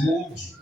mude,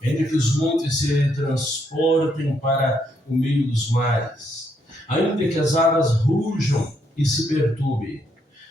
ainda que os montes se transportem para o meio dos mares, ainda que as águas rujam e se perturbem,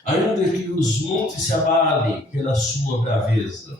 ainda que os montes se abalem pela sua braveza.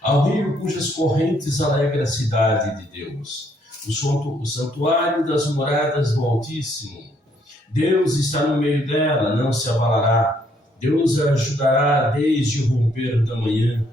Ao rio cujas correntes alegra a cidade de Deus, o santuário das moradas do Altíssimo. Deus está no meio dela, não se abalará. Deus a ajudará desde o romper da manhã.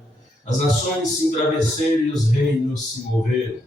As nações se embraveceram e os reinos se moveram.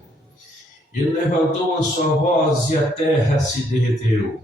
Ele levantou a sua voz e a terra se derreteu.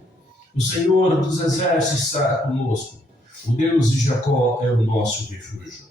O Senhor dos exércitos está conosco. O Deus de Jacó é o nosso refúgio.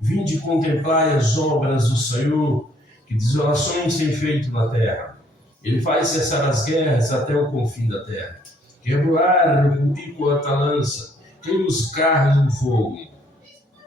Vinde contemplai as obras do Senhor, que desolações tem feito na terra. Ele faz cessar as guerras até o confim da terra. Quebrar no pico a talança, queima os carros no fogo.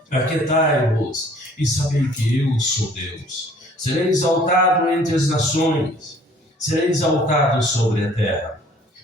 Aquietai-vos e sabei que eu sou Deus. Serei exaltado entre as nações, serei exaltado sobre a terra.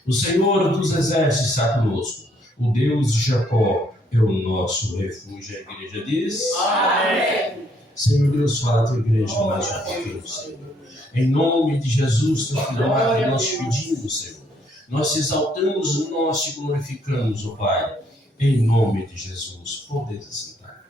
O Senhor dos exércitos está conosco. O Deus de Jacó é o nosso refúgio. A igreja diz: Amém. Senhor Deus, fala a tua igreja mais um pouquinho, Senhor. Em nome de Jesus, teu filho amado, nós pedimos, Senhor. Nós te exaltamos, nós te glorificamos, ó Pai. Em nome de Jesus, podeis assentar.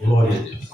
Glória a Deus.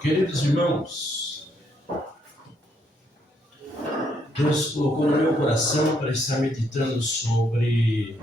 Queridos irmãos, Deus colocou no meu coração para estar meditando sobre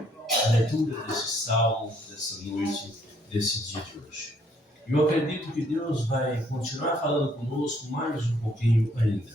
a leitura desse salmo, dessa noite, desse dia de hoje. Eu acredito que Deus vai continuar falando conosco mais um pouquinho ainda.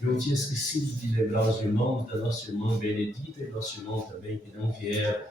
Eu tinha esquecido de lembrar os irmãos da nossa irmã Benedita e nosso irmão também que não vieram.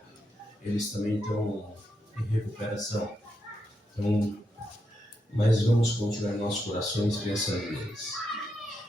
Eles também estão em recuperação. Então, mas vamos continuar nossos corações pensando neles.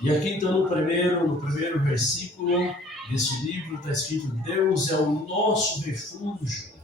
E aqui então no primeiro versículo desse livro está escrito: Deus é o nosso refúgio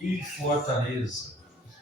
e fortaleza,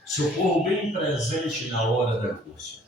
socorro bem presente na hora da angústia.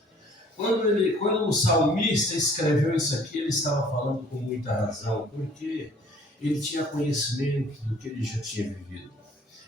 Quando o salmista escreveu isso aqui, ele estava falando com muita razão, porque ele tinha conhecimento do que ele já tinha vivido.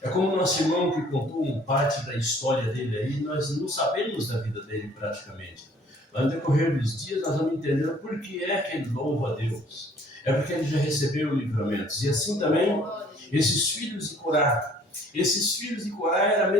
É como o nosso irmão que contou parte da história dele aí, nós não sabemos da vida dele praticamente. Mas no decorrer dos dias nós vamos entender por que é que ele louva a Deus. É porque ele já recebeu livramentos. E assim também, esses filhos de Corá. Esses filhos de Corá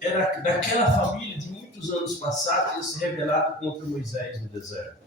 era daquela família de muitos anos passados, eles se rebelaram contra Moisés no deserto.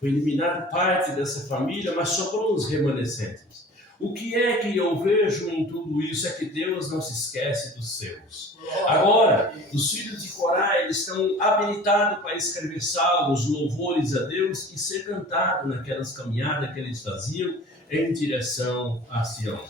Foi eliminado parte dessa família, mas sobrou os remanescentes. O que é que eu vejo em tudo isso é que Deus não se esquece dos seus. Agora, os filhos de Corá, eles estão habilitados para escrever salmos, louvores a Deus e ser cantado naquelas caminhadas que eles faziam em direção a Sião.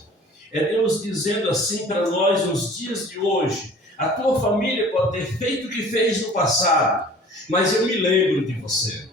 É Deus dizendo assim para nós nos dias de hoje: a tua família pode ter feito o que fez no passado, mas eu me lembro de você.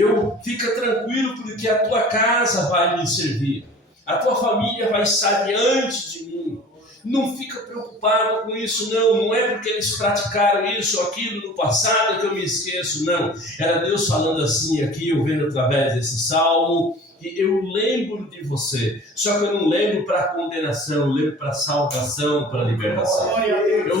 Fica tranquilo porque a tua casa vai me servir. A tua família vai estar diante de mim. Não fica preocupado com isso, não é porque eles praticaram isso ou aquilo no passado que eu me esqueço, não. Era Deus falando assim aqui, eu vendo através desse salmo, que eu lembro de você. Só que eu não lembro para condenação, eu lembro para salvação, para libertação. Eu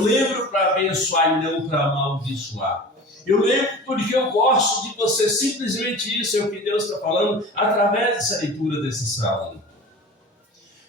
lembro para abençoar e não para amaldiçoar. Eu lembro porque eu gosto de você, simplesmente isso é o que Deus está falando através dessa leitura desse salmo.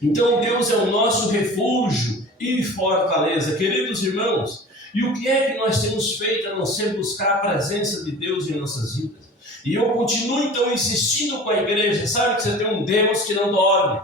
Então Deus é o nosso refúgio e fortaleza, queridos irmãos. E o que é que nós temos feito a não ser buscar a presença de Deus em nossas vidas? E eu continuo então insistindo com a igreja. Sabe que você tem um Deus que não dorme.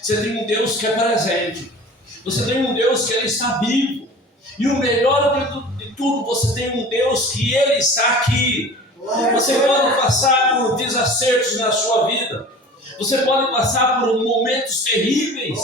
Você tem um Deus que é presente. Você tem um Deus que ele está vivo. E o melhor de tudo, você tem um Deus que ele está aqui. Você pode passar por desacertos na sua vida. Você pode passar por momentos terríveis,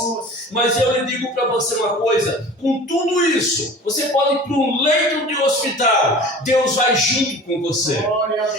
mas eu lhe digo para você uma coisa: com tudo isso, você pode ir para um leito de hospital, Deus vai junto com você.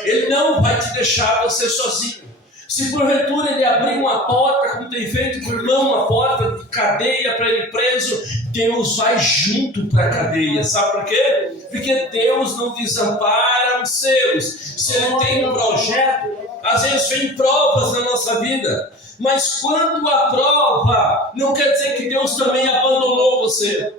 Ele não vai te deixar você sozinho. Se porventura ele abrir uma porta, como tem feito com o irmão, uma porta de cadeia para ele preso, Deus vai junto para a cadeia. Sabe por quê? Porque Deus não desampara os seus. Se ele tem um projeto, às vezes vem provas na nossa vida, mas quando a prova, não quer dizer que Deus também abandonou você.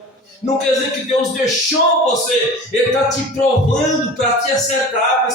Não quer dizer que Deus deixou você. Ele está te provando para te acertar,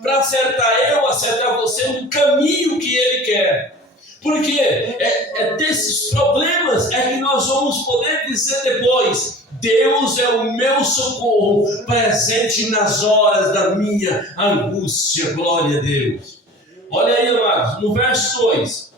para acertar eu, acertar você no caminho que Ele quer. Porque é desses problemas é que nós vamos poder dizer depois: Deus é o meu socorro, presente nas horas da minha angústia. Glória a Deus. Olha aí, amados, no verso 2: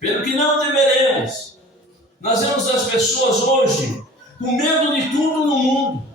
pelo que não temeremos. Nós vemos as pessoas hoje com medo de tudo no mundo.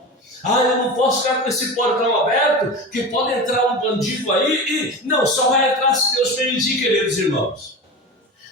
Eu não posso ficar com esse portão aberto, que pode entrar um bandido aí. E não, só vai entrar se Deus permitir, queridos irmãos.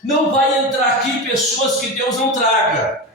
Não vai entrar aqui pessoas que Deus não traga.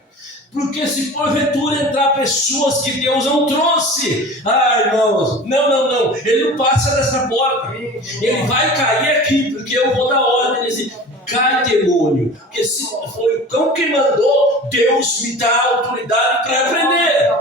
Porque se porventura entrar pessoas que Deus não trouxe, irmãos, não, Ele não passa dessa porta. Ele vai cair aqui, porque eu vou dar ordem nesse. Cai, demônio, porque se foi o cão que mandou, Deus me dá autoridade para prender.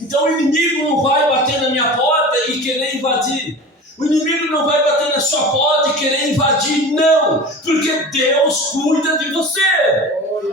Então o inimigo não vai bater na minha porta e querer invadir. O inimigo não vai bater na sua porta e querer invadir, não, porque Deus cuida de você.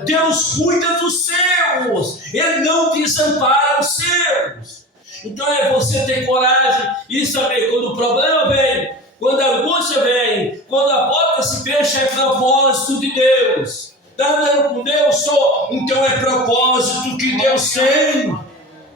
Deus cuida dos seus. Ele não desampara os seus. Então é você ter coragem e saber quando o problema vem, quando a angústia vem, quando a porta se fecha, é propósito de Deus. Está andando com Deus? Então é propósito que Deus tem.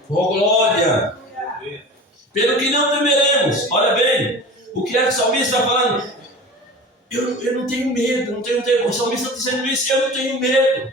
Glória. Pelo que não temeremos. Olha bem, o que é que o salmista está falando? Eu não tenho medo, não tenho tempo. O salmista está dizendo isso: eu não tenho medo.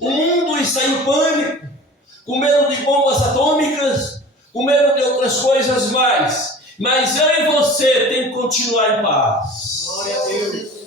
O mundo está em pânico, com medo de bombas atômicas, com medo de outras coisas mais. Mas eu e você tem que continuar em paz. Glória a Deus.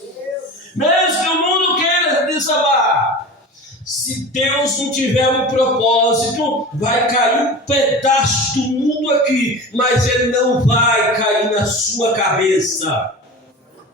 Mesmo que o mundo queira desabar, se Deus não tiver um propósito, vai cair um pedaço do mundo aqui, mas ele não vai cair na sua cabeça.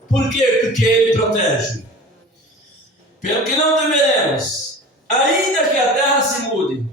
Por quê? Porque Ele protege. Pelo que não temeremos, ainda que a terra se mude.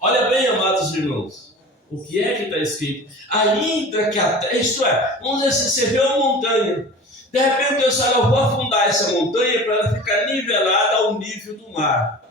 Olha bem, amados irmãos, o que é que está escrito? Ainda que a terra, isto é, vamos dizer assim, você vê uma montanha, de repente Deus fala: eu vou afundar essa montanha para ela ficar nivelada ao nível do mar.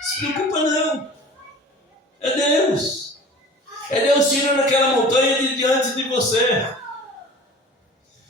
Se preocupa não, é Deus. É Deus tirando aquela montanha de diante de você.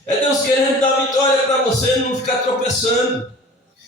É Deus querendo dar vitória para você não ficar tropeçando.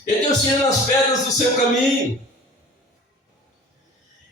É Deus tirando as pedras do seu caminho.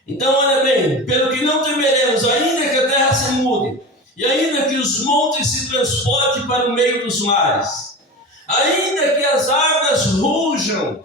Então olha bem, pelo que não temeremos, ainda que a terra se mude, e ainda que os montes se transportem para o meio dos mares, ainda que as águas rujam,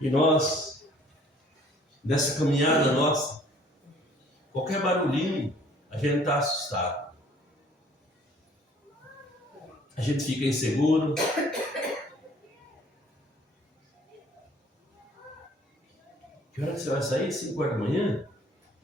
e nós, nessa caminhada nossa, qualquer barulhinho, a gente está assustado. A gente fica inseguro. Que hora que você vai sair? 5 horas da manhã?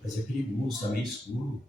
Mas é perigoso, está meio escuro.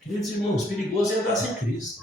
Queridos irmãos, perigoso é andar sem Cristo.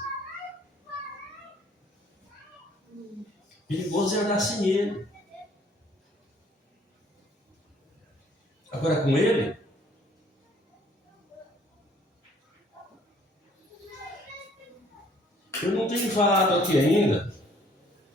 Perigoso é andar sem Ele. Agora com Ele, eu não tenho falado aqui ainda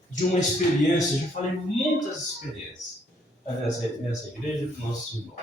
de uma experiência, já falei muitas experiências nessa igreja com nossos irmãos.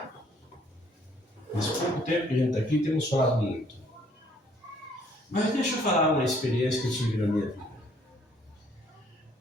Nesse pouco tempo que a gente está aqui, temos falado muito. Mas deixa eu falar uma experiência que eu tive na minha vida.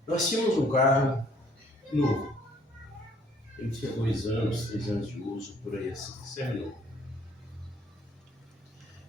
Nós tínhamos um carro novo. Ele tinha 2 anos, 3 anos de uso, por aí assim, semi-novo.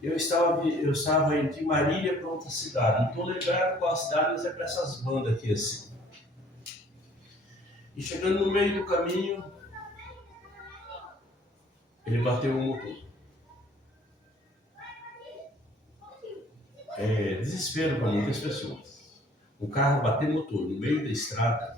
Eu estava indo de Marília para outra cidade. Não estou lembrado qual a cidade, mas é para essas bandas aqui assim. E chegando no meio do caminho, ele bateu o motor. É desespero para muitas pessoas. O carro bater motor no meio da estrada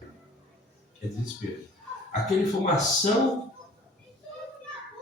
é desespero. Aquele fumação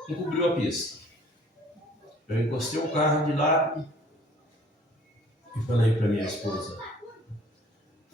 encobriu a pista. Eu encostei o carro de lado e falei para minha esposa: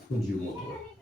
fundiu o motor.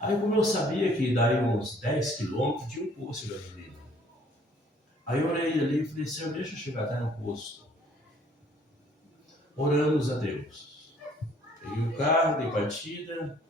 Aí, como eu sabia que daria uns 10 quilômetros, tinha um posto de gasolina. Aí eu orei ali e falei: Senhor, deixa eu chegar até no posto. Oramos a Deus. Peguei o carro, dei partida,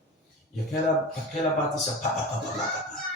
e aquela bateção, pá, pá, pá, pá, pá, pá.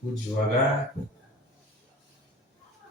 Fui devagar,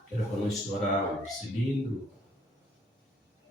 que era para não estourar o cilindro,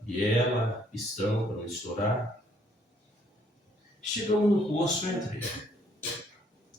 biela, pistão, para não estourar. Chegamos no posto, eu entrei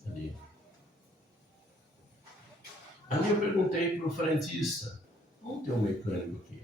ali. Ali eu perguntei para o frentista, onde tem um mecânico aqui?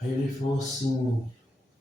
Aí ele falou assim,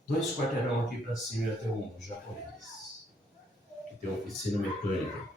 2 quarteirão aqui para cima ia ter um japonês, que tem uma oficina mecânica.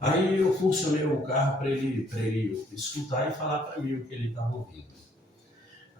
Aí eu funcionei o carro para ele escutar e falar para mim o que ele estava ouvindo.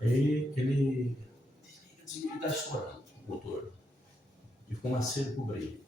Aí ele está estourando o motor. E fumaceiro cobrindo.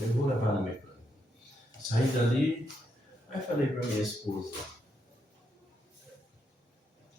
Eu vou levar no mecânico. Saí dali, aí falei para minha esposa,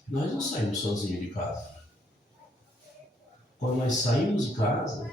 nós não saímos sozinhos de casa. Quando nós saímos de casa,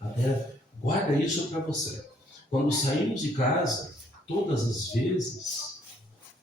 até guarda isso para você. Quando saímos de casa, todas as vezes,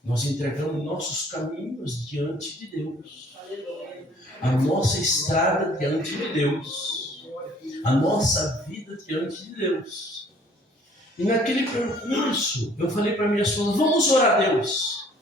nós entregamos nossos caminhos diante de Deus. A nossa estrada diante de Deus. A nossa vida diante de Deus. E naquele percurso, eu falei para minha esposa, vamos orar a Deus.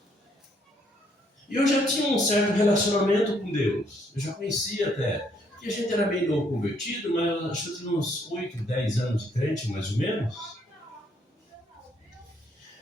E eu já tinha um certo relacionamento com Deus. Eu já conhecia até. Porque a gente era bem novo convertido, mas eu acho que eu tinha uns 8, 10 anos de crente, mais ou menos.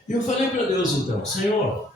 E eu falei para Deus então, Senhor,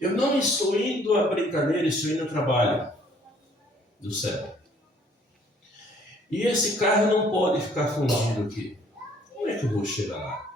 eu não estou indo à brincadeira, estou indo ao trabalho do céu. E esse carro não pode ficar fundido aqui. Como é que eu vou chegar lá?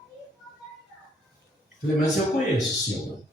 Eu falei, mas eu conheço o Senhor.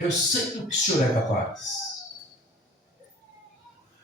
Eu sei do que o Senhor é capaz.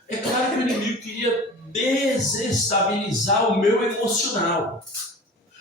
É claro que o inimigo queria desestabilizar o meu emocional,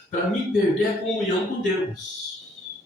para me perder a comunhão com Deus.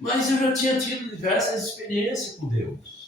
Mas eu já tinha tido diversas experiências com Deus.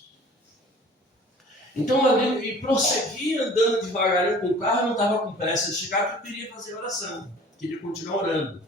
Então ali, e prossegui andando devagarinho com o carro, não estava com pressa de chegar, porque eu queria fazer oração, queria continuar orando.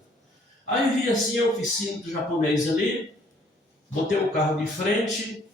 Aí vi assim a oficina do japonês ali, botei o carro de frente,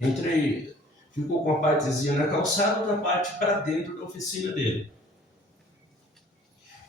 entrei, ficou com a partezinha na calçada, outra parte para dentro da oficina dele.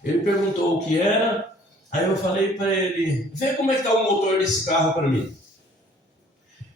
Ele perguntou o que era, aí eu falei para ele, vê como é que está o motor desse carro para mim.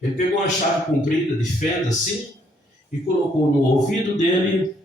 Ele pegou uma chave comprida de fenda assim, e colocou no ouvido dele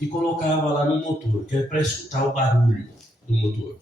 e colocava lá no motor, que é para escutar o barulho do motor.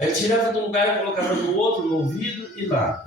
Aí tirava de um lugar e colocava no outro, no ouvido e lá,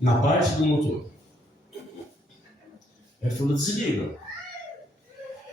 na parte do motor. Aí falou, desliga.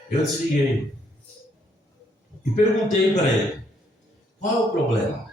Eu desliguei. E perguntei para ele, qual é o problema?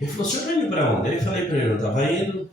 Ele falou, o senhor está indo para onde? Aí eu falei para ele, eu estava indo.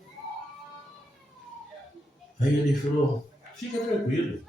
Aí ele falou, fica tranquilo.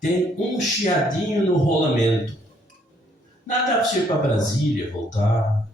Tem um chiadinho no rolamento. Nada para você ir para Brasília, voltar.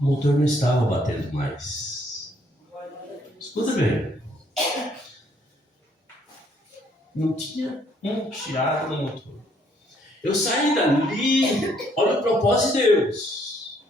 O motor não estava batendo mais. Escuta bem. Não tinha um chiado no motor. Eu saí dali, olha o propósito de Deus.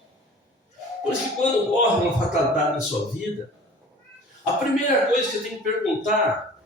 Por isso que quando ocorre uma fatalidade na sua vida, a primeira coisa que você tem que perguntar,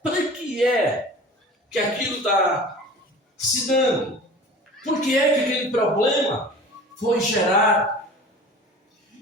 para que é que aquilo está se dando? Por que é que aquele problema foi gerado?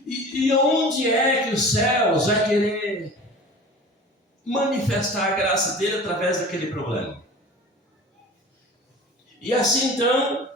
E onde é que os céus vai querer manifestar a graça dele através daquele problema? E assim então,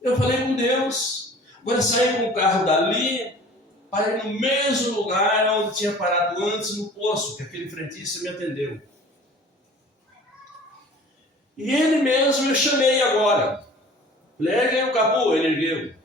eu falei com Deus, agora saí com o carro dali, parei no mesmo lugar onde tinha parado antes, no posto, que aquele frentista me atendeu. E ele mesmo eu chamei agora. Falei, ergue o capô, ele ergueu.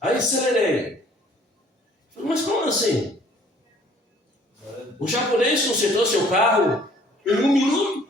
Aí acelerei. Falei, mas como assim? O japonês consertou seu carro em 1 minuto?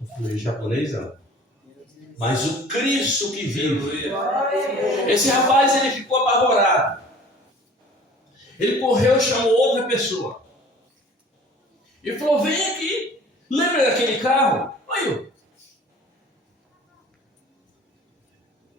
Eu falei, japonês não. Mas o Cristo que vive. Esse rapaz, ele ficou apavorado. Ele correu e chamou outra pessoa. Ele falou, vem aqui. Lembra daquele carro? Olha.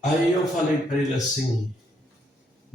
Aí eu falei para ele assim,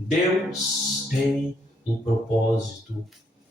Deus tem um propósito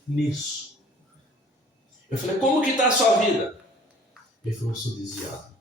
nisso. Eu falei, como que está a sua vida? Ele falou, sou desviado.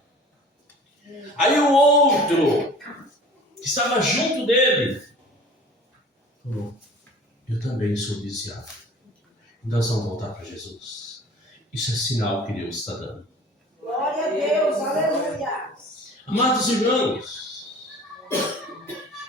Aí o outro, que estava junto dele, falou, eu também sou desviado. E nós vamos voltar para Jesus. Isso é sinal que Deus está dando. Glória a Deus, aleluia. Amados irmãos,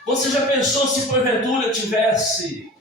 você já pensou se porventura tivesse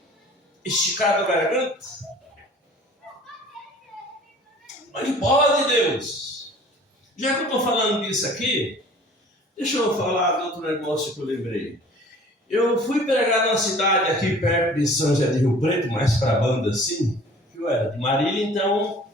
esticado a garganta? Mas pode, Deus. Já que eu estou falando disso aqui, deixa eu falar de outro negócio que eu lembrei. Eu fui pregar numa cidade aqui perto de São José de Rio Preto, mais para a banda assim, que eu era de Marília, então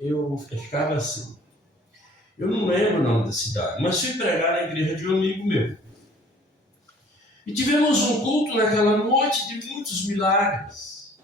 eu ficava assim. Eu não lembro o nome da cidade, mas fui pregar na igreja de um amigo meu. E tivemos um culto naquela noite de muitos milagres.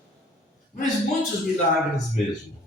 Mas muitos milagres mesmo.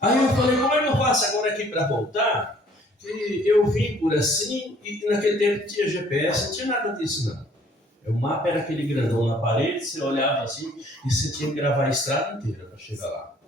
Aí eu falei, como é que eu faço agora aqui para voltar? Que eu vim por assim, e naquele tempo tinha GPS, não tinha nada disso não. O mapa era aquele grandão na parede, você olhava assim, e você tinha que gravar a estrada inteira para chegar lá.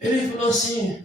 Ele falou assim,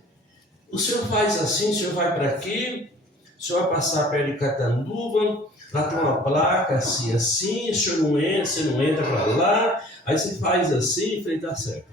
o senhor faz assim, o senhor vai para aqui, o senhor vai passar perto de Catanduva, lá tem uma placa assim, assim, o senhor não entra, você não entra para lá, aí você faz assim, e falei, tá certo.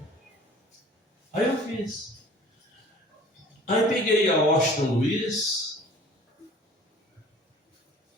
Aí eu fiz. Aí peguei a Washington Luiz,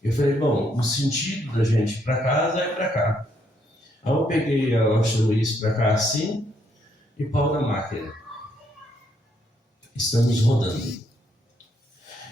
eu falei, bom, o sentido da gente ir para casa é para cá. Aí eu peguei a Washington Luiz para cá assim, e pau na máquina. Estamos rodando.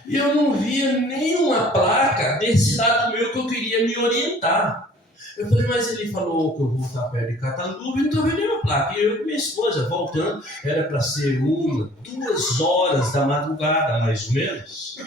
E eu não via nenhuma placa desse lado meu que eu queria me orientar. Eu falei, mas ele falou que eu vou estar perto de Catanduva e não estou vendo nenhuma placa. E eu com minha esposa voltando, era para ser 2 horas da madrugada, mais ou menos.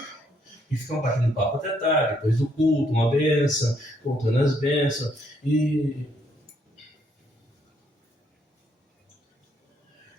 E ficamos batendo papo até tarde, depois do culto, uma benção, contando as bênçãos. E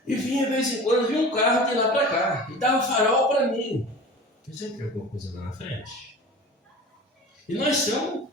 vinha de vez em quando, vinha um carro de lá para cá, e dava farol para mim. Quer dizer que tem alguma coisa lá na frente? E nós estamos.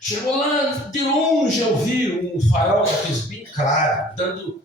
Chegou lá, de longe eu vi um farol daqueles bem claro, dando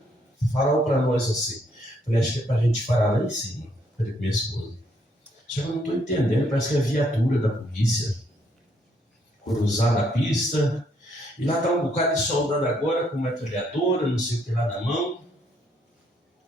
farol para nós assim. Falei, acho que é para a gente parar lá em cima. Falei com minha esposa. Eu não estou entendendo, parece que é a viatura da polícia. Cruzar a pista. E lá está um bocado de soldado agora com metralhadora, não sei o que lá na mão.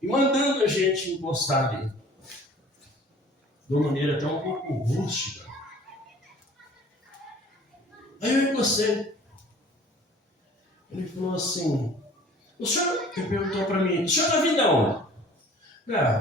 E mandando a gente encostar ali. De uma maneira até um pouco rústica. Aí eu encostei. Ele falou assim, o senhor, ele perguntou para mim, o senhor está vindo de onde?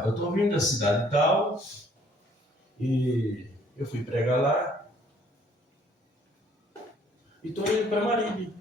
Eu estou vindo da cidade tal, e eu fui pregar lá, e estou indo para Marília.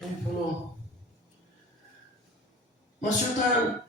Ele falou, mas o senhor está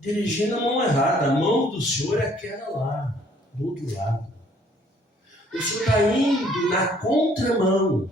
dirigindo a mão errada, a mão do senhor é aquela lá, do outro lado. O senhor está indo na contramão.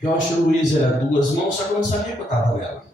Eu acho que o Luiz era 2 mãos, só que eu não sabia que eu estava nela.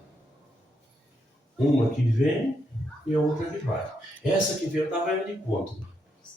Uma que vem e a outra que vai. Essa que veio eu estava indo de encontro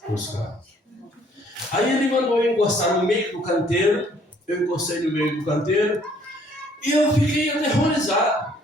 com os carros. Aí ele mandou eu encostar no meio do canteiro. Eu encostei no meio do canteiro e eu fiquei aterrorizado.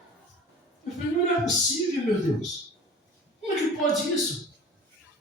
Eu falei, não é possível, meu Deus. Como é que pode isso?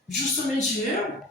Justamente eu,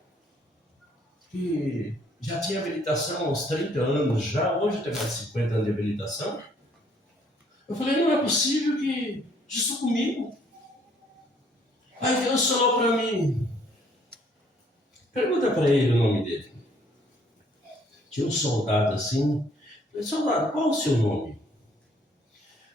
que já tinha habilitação há uns 30 anos, já hoje eu tenho mais de 50 anos de habilitação. Eu falei, não é possível que justo comigo. Aí Deus falou para mim, pergunta para ele o nome dele. Tinha um soldado assim, eu falei, soldado, qual o seu nome?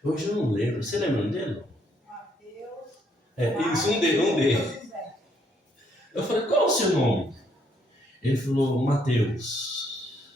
Hoje eu não lembro, você lembra o nome dele? Mateus. Isso, um deles. Eu falei, qual o seu nome? Ele falou, Mateus.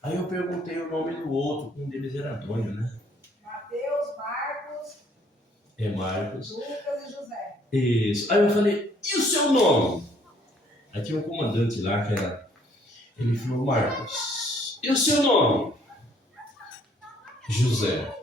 Aí eu perguntei o nome do outro, um deles era Antônio, né? Mateus, Marcos. Marcos. Lucas e José. Isso. Aí eu falei, e o seu nome? Aí tinha um comandante lá que era... Ele falou, Marcos. E o seu nome? José.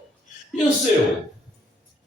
E o seu?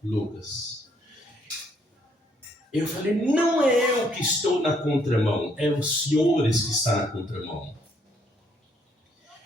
Lucas. Eu falei, não é eu que estou na contramão, é os senhores que estão na contramão.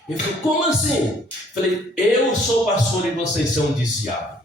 Ele falou, como assim? Eu falei, eu sou pastor e vocês são desviados.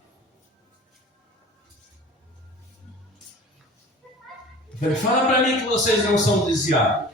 Eu falei, fala para mim que vocês não são desviados.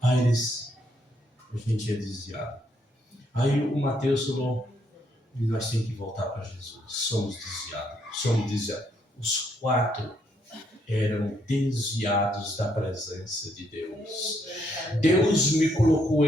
Aí eles, a gente é desviado. Aí o Mateus falou, nós temos que voltar para Jesus. Somos desviados. Os 4 eram desviados da presença de Deus. Deus me colocou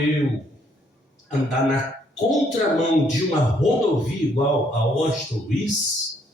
andar na contramão de uma rodovia igual a Washington Luiz,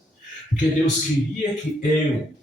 porque Deus queria que eu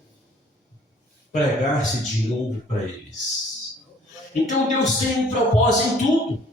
pregasse de novo para eles. Então Deus tem um propósito em tudo.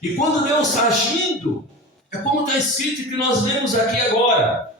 E quando Deus está agindo, é como está escrito que nós lemos aqui agora.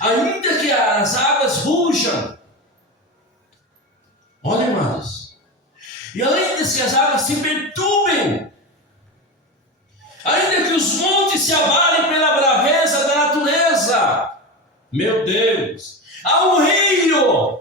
Ainda que as águas rujam, olha, irmãos, e ainda que as águas se perturbem, ainda que os montes se abalem pela braveza da natureza, meu Deus, há um rio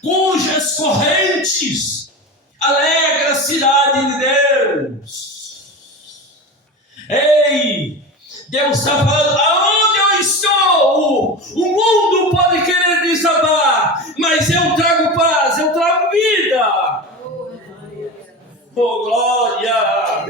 cujas correntes alegra a cidade de Deus. Ei, Deus está falando, aonde eu estou, o mundo pode querer desabar, mas eu trago paz, eu trago vida. Oh, glória!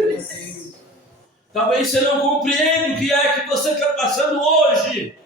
Talvez você não compreenda o que é que você está passando hoje,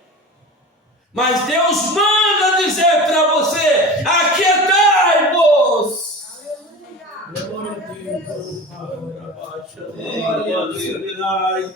mas Deus manda dizer para você, aquietai-vos. Glória a Deus.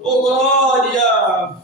Oh, glória!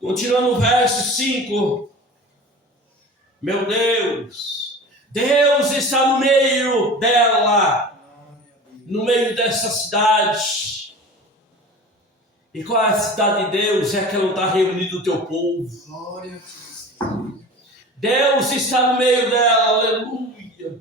Continuando o verso 5. Meu Deus! Deus está no meio dela, no meio dessa cidade. E qual é a cidade de Deus? É que ela está reunida o teu povo. Deus está no meio dela, aleluia.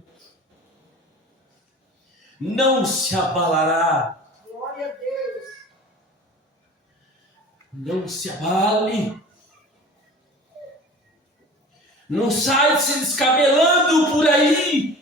Não se abalará. Glória a Deus. Não se abale. Não sai se descabelando por aí.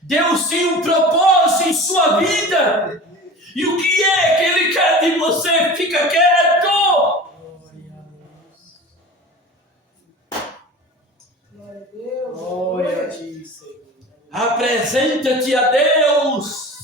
Deus tem um propósito em sua vida. E o que é que Ele quer de você? Fica quieto. Glória a Deus. Glória a ti, Senhor. Apresenta-te a Deus.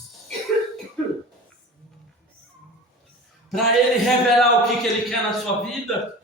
Para Ele revelar o que Ele quer na sua vida.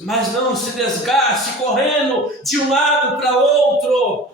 Mas não se desgaste correndo de um lado para outro.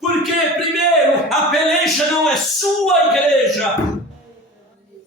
Porque, primeiro, a peleja não é sua, igreja.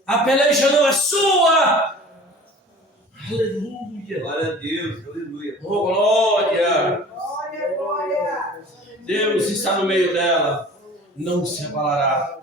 A peleja não é sua. Aleluia. Glória a Deus, aleluia. Oh, glória. Glória, glória. Deus está no meio dela. Não se abalará.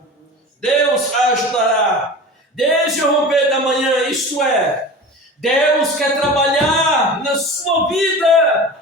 Deus a ajudará. Desde o romper da manhã, isto é, Deus quer trabalhar na sua vida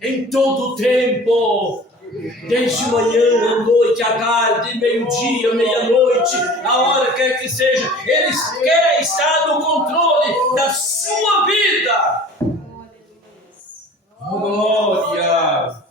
em todo o tempo. Desde manhã, à noite, à tarde, meio-dia, meia-noite, a hora quer que seja, Ele quer estar no controle da sua vida. Oh, glória!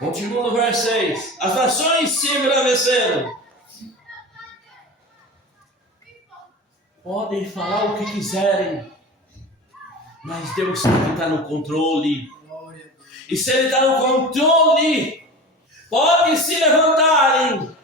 Continua no verso 6. As nações se embraveceram. Podem falar o que quiserem, mas Deus sempre está no controle. E se Ele está no controle, pode se levantarem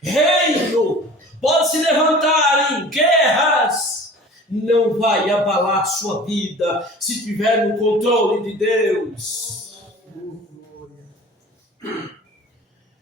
reino, pode se levantarem guerras, não vai abalar sua vida se estiver no controle de Deus.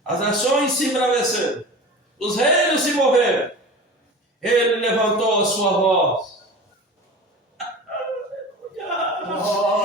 As nações se embraveceram, os reinos se moveram, Ele levantou a sua voz.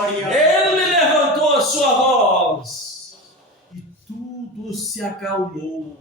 Ele levantou a sua voz e tudo se acalmou.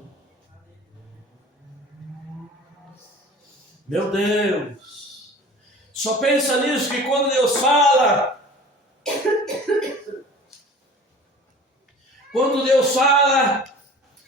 Meu Deus, só pensa nisso, que quando Deus fala,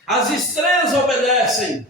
as estrelas obedecem,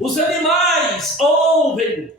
os animais ouvem,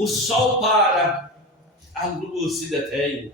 O sol para, a luz se detém,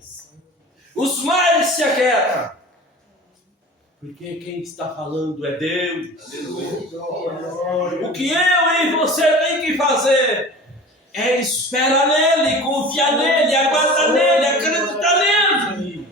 os mares se aquietam, porque quem está falando é Deus. O que eu e você tem que fazer é esperar nele, confiar nele, aguardar nele, acreditar nele.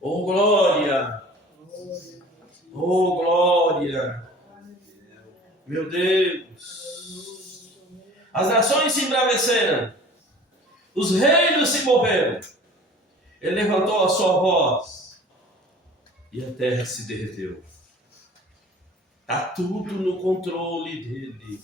Oh glória! Oh glória! Meu Deus! As nações se embraveceram, os reinos se moveram. Ele levantou a sua voz e a terra se derreteu. Está tudo no controle dele.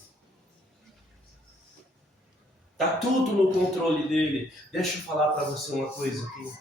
Está tudo no controle dele. Deixa eu falar para você uma coisa aqui.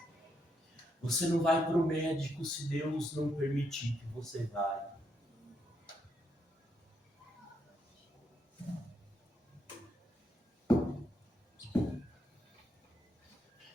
Você não vai para o médico se Deus não permitir que você vá.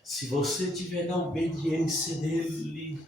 Se você tiver na obediência dele,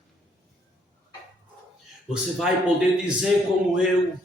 você vai poder dizer como eu: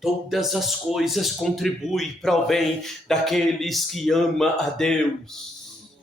todas as coisas contribuem para o bem daqueles que amam a Deus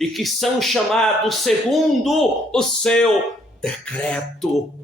e que são chamados segundo o seu decreto.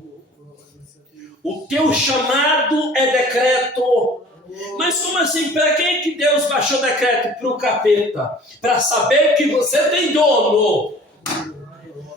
O teu chamado é decreto. Mas como assim? Para quem que Deus baixou decreto? Para o capeta. Para saber que você tem dono.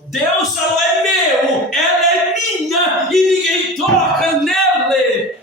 Deus falou: é meu, ela é minha e ninguém toca nele.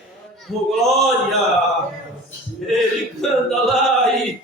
Oh glória! Ele canta lá e...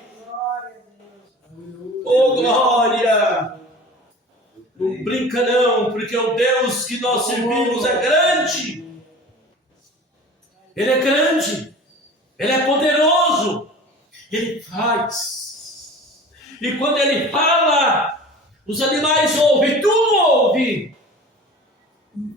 oh glória! Não brinca não, porque o Deus que nós servimos é grande. Ele é grande. Ele é poderoso. Ele faz. E quando ele fala, os animais ouvem, tudo ouve.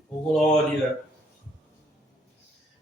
Oh glória!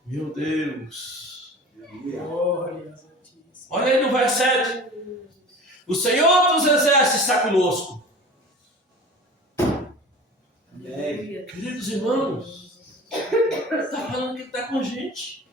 Meu Deus! Olha aí no verso 7. O Senhor dos Exércitos está conosco. Amém. Queridos irmãos, está falando que está com a gente.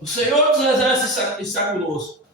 O Senhor dos Exércitos está conosco.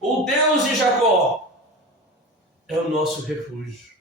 O Deus de Jacó é o nosso refúgio.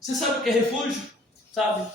Você sabe o que é refúgio? Sabe?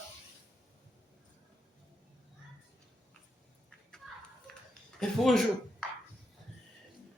Refúgio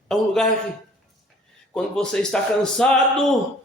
é um lugar que, quando você está cansado,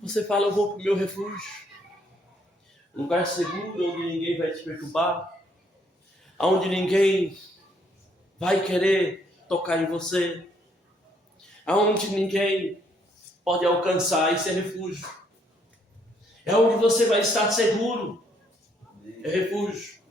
você fala: eu vou para o meu refúgio. Um lugar seguro, onde ninguém vai te perturbar, onde ninguém vai querer tocar em você, onde ninguém pode alcançar. Isso é refúgio. É onde você vai estar seguro. É refúgio.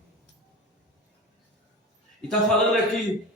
E está falando aqui: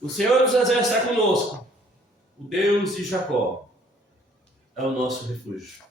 o Senhor dos Exércitos está conosco. O Deus de Jacó é o nosso refúgio.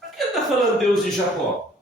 Por que ele está falando Deus de Jacó?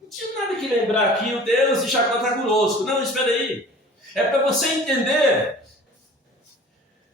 Não tinha nada que lembrar aqui. O Deus de Jacó está conosco. Não, espera aí. É para você entender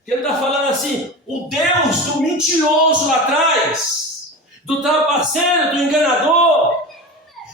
que ele está falando assim: o Deus do mentiroso lá atrás, do trapaceiro, do enganador,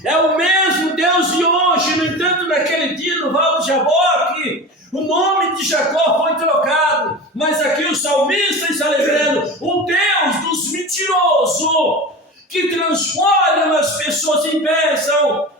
é o mesmo Deus de hoje. No entanto, naquele dia no Val de Jaboque, o nome de Jacó foi trocado. Mas aqui o salmista está lembrando: o Deus dos mentirosos, que transforma as pessoas em bênção,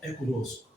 é conosco.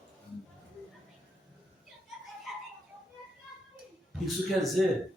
Isso quer dizer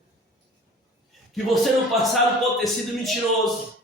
que você no passado pode ter sido mentiroso,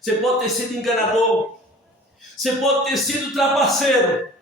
você pode ter sido enganador, você pode ter sido trapaceiro,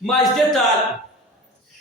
mas detalhe: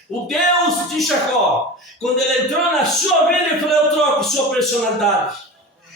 o Deus de Jacó, quando ele entrou na sua vida, ele falou: eu troco sua personalidade,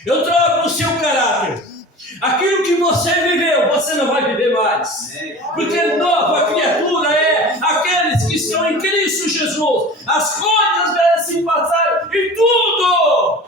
eu troco o seu caráter. Aquilo que você viveu, você não vai viver mais. Porque nova criatura é aqueles que estão em Cristo Jesus. As coisas velhas se passaram e tudo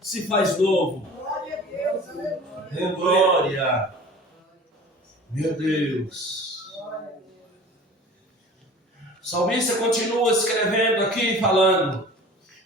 se faz novo. Glória a Deus, aleluia. Glória! Meu Deus! O salmista continua escrevendo aqui, falando: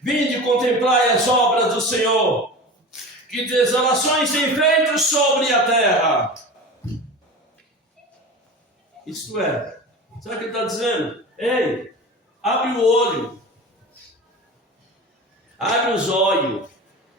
vinde contemplai as obras do Senhor, que desolações tem feito sobre a terra. Isto é, sabe o que ele está dizendo? Ei, abre o olho, abre os olhos,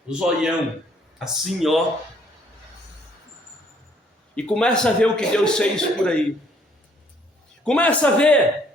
os olhão, assim ó, e começa a ver o que Deus fez por aí. Começa a ver.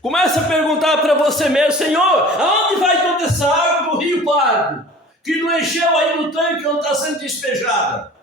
Começa a perguntar para você mesmo: Senhor, aonde vai toda essa água do Rio Pardo, que não encheu aí no tanque onde está sendo despejada?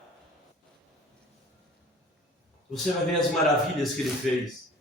Você vai ver as maravilhas que ele fez.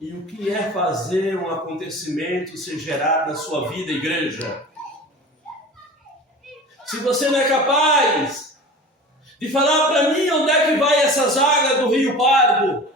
E o que é fazer um acontecimento ser gerado na sua vida, igreja? Se você não é capaz de falar para mim onde é que vai essas águas do Rio Pardo,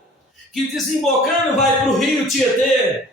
que desembocando vai para o Rio Tietê,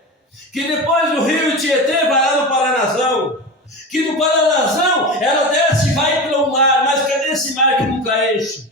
que depois do Rio Tietê vai lá no Paranazão, que no Paranazão ela desce e vai para o mar, mas cadê esse mar que nunca enche?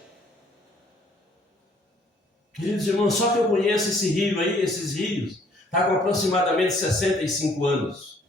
Queridos irmãos, só que eu conheço esse rio aí, esses rios, está com aproximadamente 65 anos.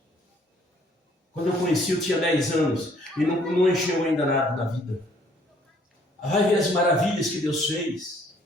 Quando eu conheci eu tinha 10 anos e não encheu ainda nada na vida. Vai ver as maravilhas que Deus fez.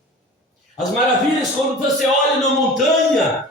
As maravilhas quando você olha na montanha,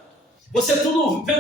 você vê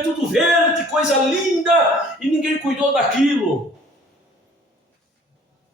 tudo verde, coisa linda, e ninguém cuidou daquilo.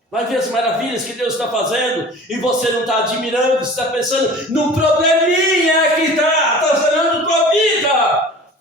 Vai ver as maravilhas que Deus está fazendo, e você não está admirando, você está pensando num probleminha que está gerando tua vida.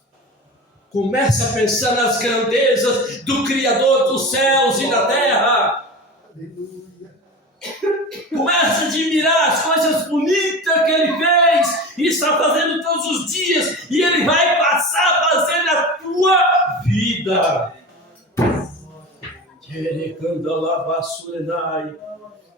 Começa a pensar nas grandezas do Criador dos céus e da terra. Aleluia. Começa a admirar as coisas bonitas que Ele fez e está fazendo todos os dias, e Ele vai passar a fazer na tua vida.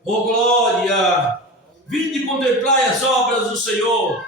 Oh glória! Vinde contemplai as obras do Senhor,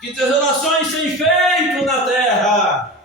que desolações tem feito na terra.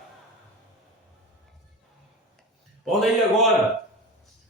Olha aí agora,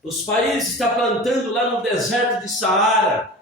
os países estão plantando lá no deserto de Saara,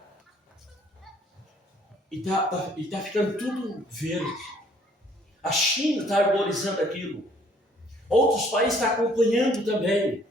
e está ficando tudo verde. A China está arborizando aquilo. Outros países estão acompanhando também.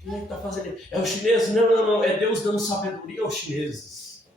Quem é que está fazendo? É os chineses? Não. É Deus dando sabedoria aos chineses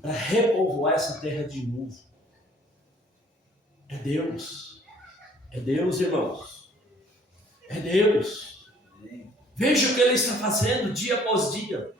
para repovoar essa terra de novo. É Deus. É Deus, irmãos. É Deus. Veja o que Ele está fazendo dia após dia.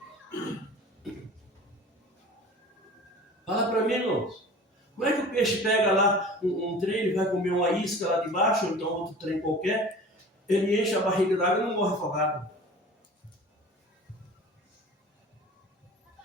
Fala para mim, irmãos. Como é que o peixe pega lá um trem, ele vai comer uma isca lá de baixo, ou então outro trem qualquer, ele enche a barriga d'água e não morre afogado.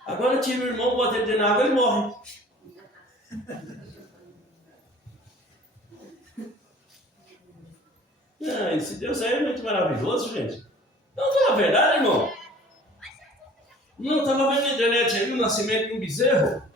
Agora tira o irmão, bota ele dentro da água, ele morre. Esse Deus aí é muito maravilhoso, gente. Não, fala a verdade, irmão. Não, estava vendo na internet aí o nascimento de um bezerro.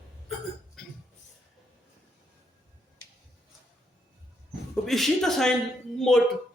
O bichinho está saindo morto.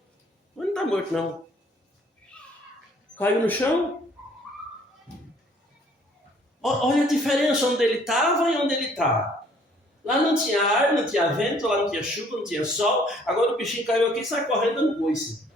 Mas não está morto, não. Caiu no chão. Olha a diferença onde ele estava e onde ele está. Lá não tinha ar, não tinha vento, lá não tinha chuva, não tinha sol. Agora o bichinho caiu aqui e sai correndo dando coice.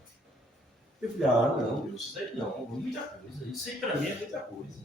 Eu falei, não, isso daí não, muita coisa. Isso aí para mim é muita coisa.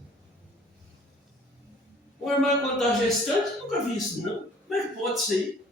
O irmão, quando está gestante, nunca vi isso, não. Como é que pode ser?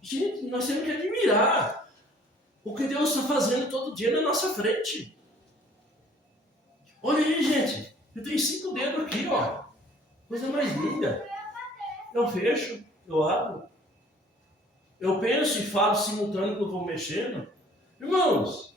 Gente, nós temos que admirar o que Deus está fazendo todo dia na nossa frente. Olha aí, gente. Eu tenho 5 dedos aqui, ó. Coisa mais linda. Eu fecho, eu abro. Eu penso e falo simultâneo que eu vou mexendo. Irmãos,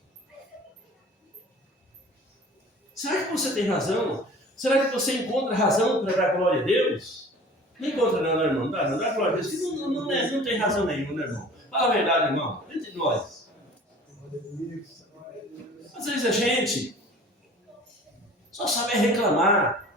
será que você tem razão? Será que você encontra razão para dar glória a Deus? Não encontra não, irmão. Não dá glória a Deus. Não tem razão nenhuma, né, irmão? Fala a verdade, irmão. Entre nós. Às vezes a gente só sabe reclamar.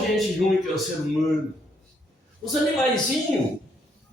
Gente ruim que é o ser humano. Os animaizinhos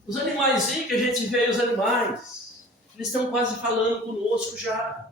que a gente vê, os animais, eles estão quase falando conosco já.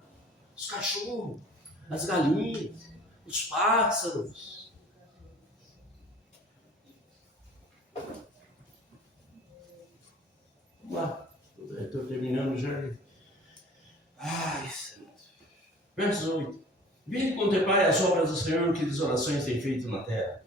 Os cachorros, as galinhas, os pássaros. Vamos lá. Estou terminando já. Verso 8. Vinde contemplar as obras do Senhor, que desolações tem feito na terra.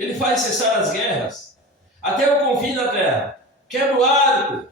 Ele faz cessar as guerras até o confim da terra. Quebra o arco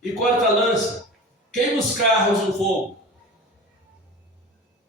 e corta a lança. Queima os carros no fogo.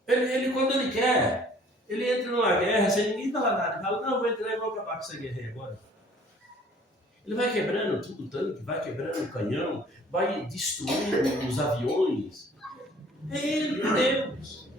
Ele quando ele quer, ele entra numa guerra sem ninguém falar nada. Ele fala, não, vou entrar e vou acabar com essa guerra aí agora. Ele vai quebrando tudo, tanque, vai quebrando o canhão, vai destruindo os aviões. É ele, Deus.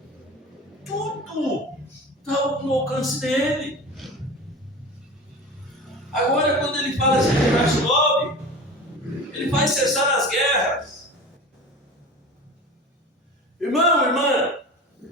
Tudo está no alcance dele. Agora, quando ele fala assim no verso 9, ele faz cessar as guerras. Irmão, irmã,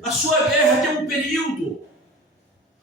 a sua guerra tem um período.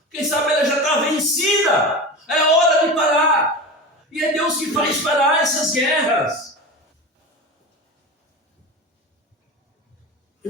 Quem sabe ela já está vencida. É hora de parar. E é Deus que faz parar essas guerras.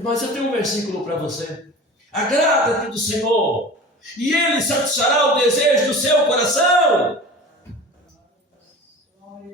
Mas eu tenho um versículo para você. Agrada-te do Senhor, e Ele satisfará o desejo do seu coração,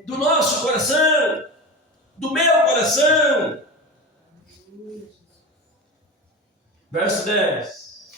do nosso coração, do meu coração. Verso 10.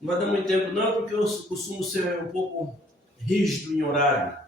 Não vai dar muito tempo não, porque eu costumo ser um pouco rígido em horário.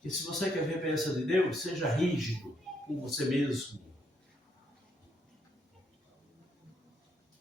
Que se você quer ver a bênção de Deus, seja rígido com você mesmo.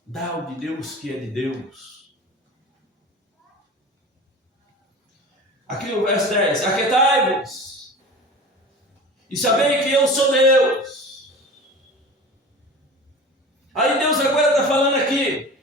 Dá o de Deus que é de Deus. Aqui no verso 10. Aquietai-vos e sabei que eu sou Deus. Aí Deus agora está falando aqui.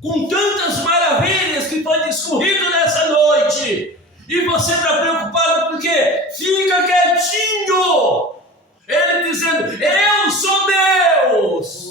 Com tantas maravilhas que foi discorrido nessa noite. E você está preocupado porque fica quietinho. Ele dizendo, eu sou Deus.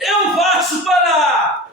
Eu faço parar.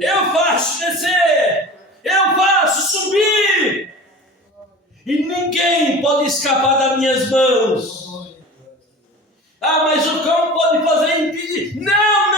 Eu faço descer. Eu faço subir. E ninguém pode escapar das minhas mãos. Ah, mas o cão pode fazer impedir. Não.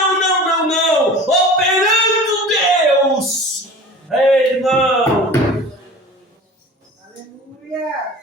Operando Deus. Ei, irmão. Aleluia.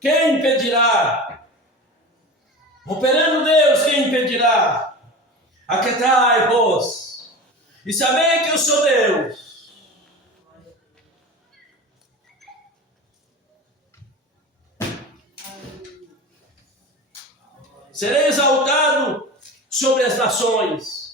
Quem impedirá? Operando Deus, quem impedirá? Aquietai-vos e sabei que eu sou Deus. Serei exaltado sobre as nações.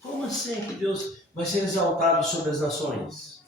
Como assim que Deus vai ser exaltado sobre as nações?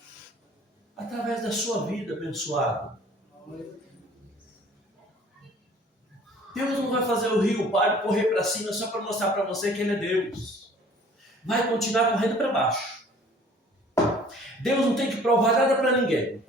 Através da sua vida abençoada. Deus não vai fazer o rio Pardo correr para cima só para mostrar para você que Ele é Deus. Vai continuar correndo para baixo. Deus não tem que provar nada para ninguém.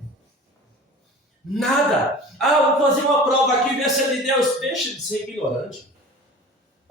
Nada. Ah, vou fazer uma prova aqui, ver se é de Deus. Deixa de ser ignorante.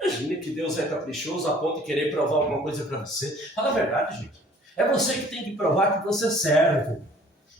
Imagina que Deus é caprichoso a ponto de querer provar alguma coisa para você. Fala a verdade, gente. É você que tem que provar que você serve.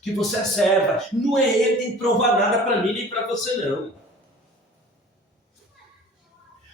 Que você é serva. Não é Ele que tem que provar nada para mim nem para você, não.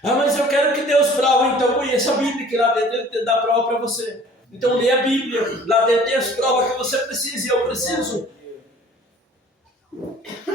Ah, mas eu quero que Deus prove. Então conheça a Bíblia, que lá dentro Ele dá prova para você. Então lê a Bíblia. Lá dentro tem as provas que você precisa e eu preciso.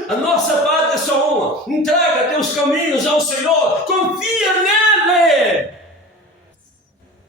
A nossa parte é só uma. Entrega teus caminhos ao Senhor. Confia nele.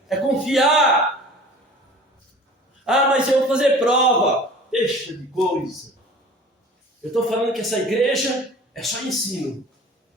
É confiar. Ah, mas eu vou fazer prova. Deixa de coisa. Eu estou falando que essa igreja é só ensino.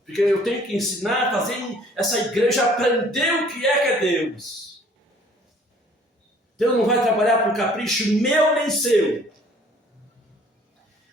Porque eu tenho que ensinar, fazer essa igreja aprender o que é Deus. Deus não vai trabalhar por capricho meu nem seu.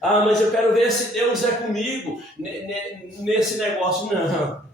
Ah, mas eu quero ver se Deus é comigo nesse negócio. Não.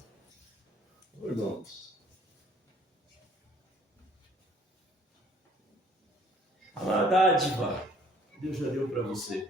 Irmãos. A dádiva Deus já deu para você.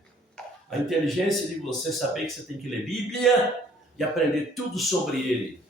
A inteligência de você saber que você tem que ler Bíblia e aprender tudo sobre Ele.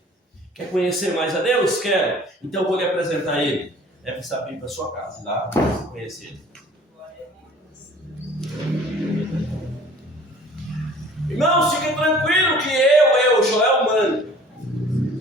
Quer conhecer mais a Deus? Quero. Então eu vou lhe apresentar Ele. Leve essa Bíblia para sua casa. Lá você conhece Ele. Irmãos, fiquem tranquilos que eu, Joel, mando.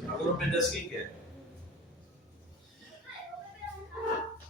Agora obedece quem quer.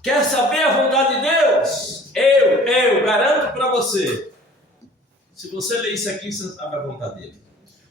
Quer saber a vontade de Deus? Eu garanto para você. Se você ler isso aqui, você sabe a vontade dele.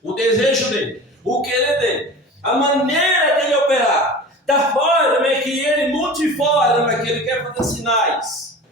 O desejo dele, o querer dele, a maneira dele operar, da forma que ele multiforma, que ele quer fazer sinais,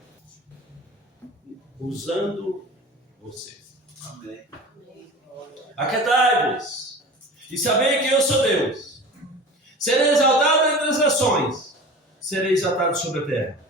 usando você. Amém. Aquietai-vos e sabei que eu sou Deus. Serei exaltado entre as nações, serei exaltado sobre a terra.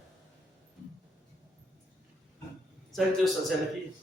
Sabe o que Deus está dizendo aqui?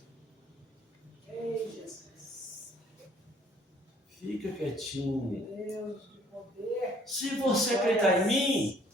Ei, Jesus. Fica quietinho. Deus de poder. Se você acreditar em mim,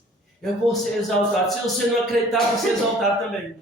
eu vou ser exaltado. Se você não acreditar, eu vou ser exaltado também.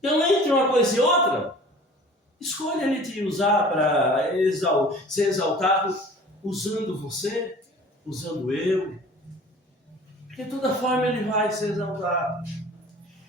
Então, entre uma coisa e outra, escolha ele te usar para ser exaltado, usando você, usando eu. Porque de toda forma ele vai ser exaltado.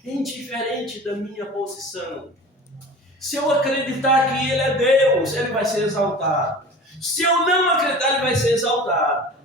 Indiferente da minha posição. Se eu acreditar que ele é Deus, ele vai ser exaltado. Se eu não acreditar, ele vai ser exaltado.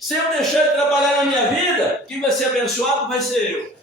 Se eu deixar ele trabalhar na minha vida, quem vai ser abençoado vai ser eu.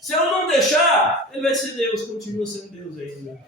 Se eu não deixar, ele vai ser Deus, continua sendo Deus ainda.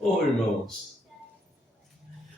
Oh, irmãos,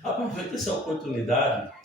aproveita essa oportunidade.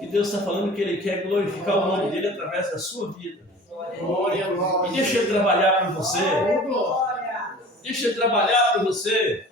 E Deus está falando que Ele quer glorificar o nome dEle através da sua vida. Glória, E deixa Ele trabalhar para você. glória. Deixa Ele trabalhar para você.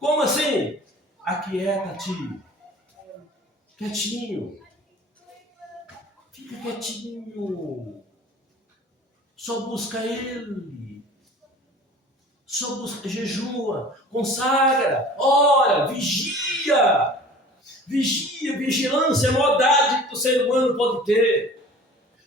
Como assim? Aquieta-te. Quietinho. Fica quietinho. Só busca Ele. Só busca, jejua, consagra, ora, vigia. Vigia, vigilância é a maior dádiva que o ser humano pode ter.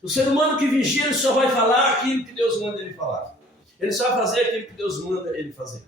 O ser humano que vigia, ele só vai falar aquilo que Deus manda ele falar. Ele só vai fazer aquilo que Deus manda ele fazer.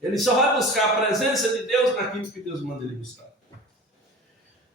Ele só vai buscar a presença de Deus naquilo que Deus manda ele buscar.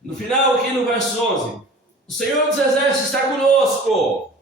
No final, aqui no verso 11, o Senhor dos Exércitos está conosco.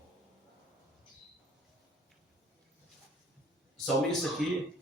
O salmista aqui,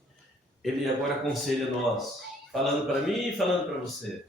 ele agora aconselha nós, falando para mim e falando para você.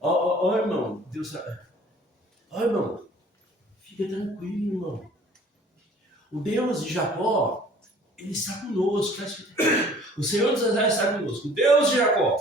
Ó, irmão, Deus, irmão, fica tranquilo, irmão. O Deus de Jacó, ele está conosco. O Senhor dos Exércitos está conosco. O Deus de Jacó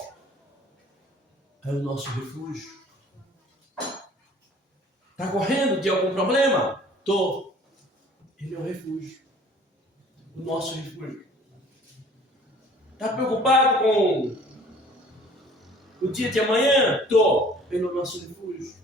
é o nosso refúgio. Está correndo de algum problema? Tô. Ele é o refúgio. O nosso refúgio. Está preocupado com o dia de amanhã? Tô. Ele é o nosso refúgio.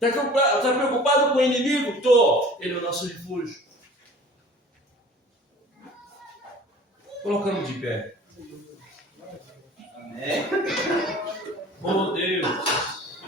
Está preocupado com o inimigo? Tô. Ele é o nosso refúgio. Colocamos de pé. Amém. Oh Deus.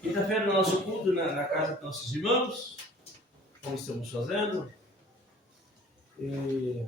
Quinta-feira no nosso culto na casa dos nossos irmãos, como estamos fazendo. E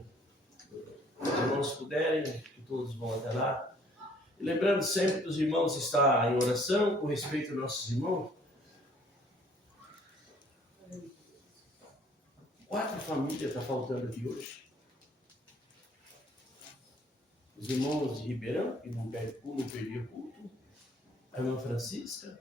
os irmãos puderem, que todos vão até lá. E lembrando sempre que os irmãos estão em oração com respeito aos nossos irmãos. 4 famílias estão faltando aqui hoje. Os irmãos de Ribeirão, que não perdiam culto. A irmã Francisca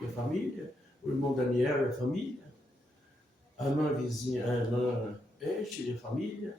e a família. O irmão Daniel e a família. A irmã vizinha, a irmã Peixe e a família.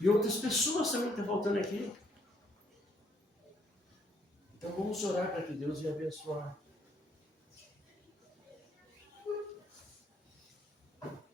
E outras pessoas também estão faltando aqui. Então vamos orar para que Deus venha abençoar.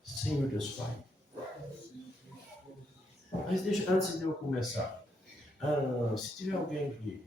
Senhor Deus Pai. Mas deixa, antes de eu começar, se tiver alguém que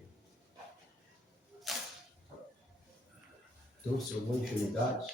trouxe alguma enfermidade,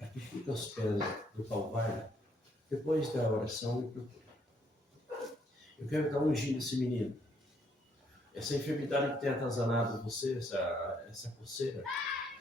aqui fica aos pés do Calvário, depois da oração me procura. Eu quero estar ungindo esse menino. Essa enfermidade que tem atazanado você, essa coceira,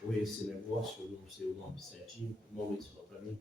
ou esse negócio, eu não sei o nome certinho, o nome ele falou para mim,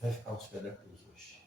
vai ficar aos pés da cruz hoje.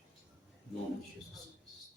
Em nome de Jesus Cristo.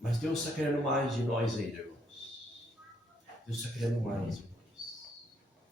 Mas Deus está querendo mais de nós ainda, irmãos. Deus está querendo mais, irmãos.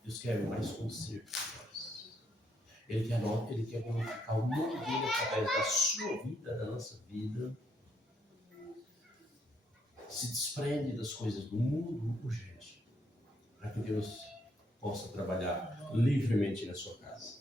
Deus quer mais conserto de nós. Ele quer glorificar o nome dele através da sua vida, da nossa vida. Se desprende das coisas do mundo urgente. para que Deus possa trabalhar livremente na sua casa.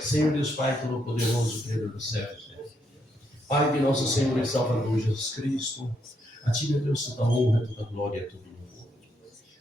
Senhor Deus Pai Todo-Poderoso, Criador do céu e terra. Pai de nosso Senhor e Salvador Jesus Cristo, a Ti, meu Deus, toda honra, toda glória, todo louvor.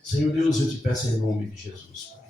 Senhor Deus, eu te peço em nome de Jesus, Pai.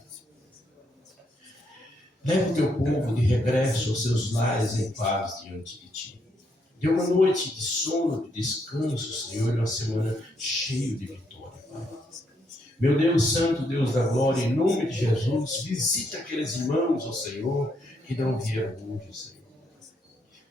Leva o teu povo de regresso aos seus lares em paz diante de Ti. Dê uma noite de sono, de descanso, Senhor, e uma semana cheia de vitória, Pai. Meu Deus Santo, Deus da glória, em nome de Jesus, visita aqueles irmãos, ó Senhor, que não vieram hoje, Senhor.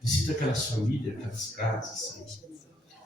Visita aquelas famílias, aquelas casas, Senhor.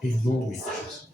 Em nome de Jesus.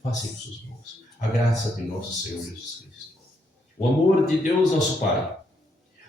Faça em suas mãos a graça de nosso Senhor Jesus Cristo, o amor de Deus nosso Pai,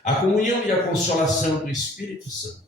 a comunhão e a consolação do Espírito Santo,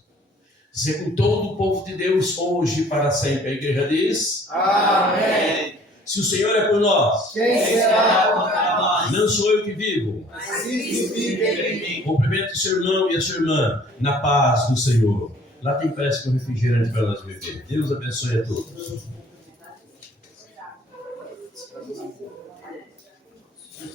seja com todo o povo de Deus, hoje e para sempre. A igreja diz: Amém. Se o Senhor é por nós, Quem será contra nós? não sou eu que vivo. Mas Cristo vive em mim. Cumprimento o seu irmão e a sua irmã na paz do Senhor. Lá tem pressa com refrigerante para nós beber. Deus abençoe a todos.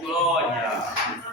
Glória.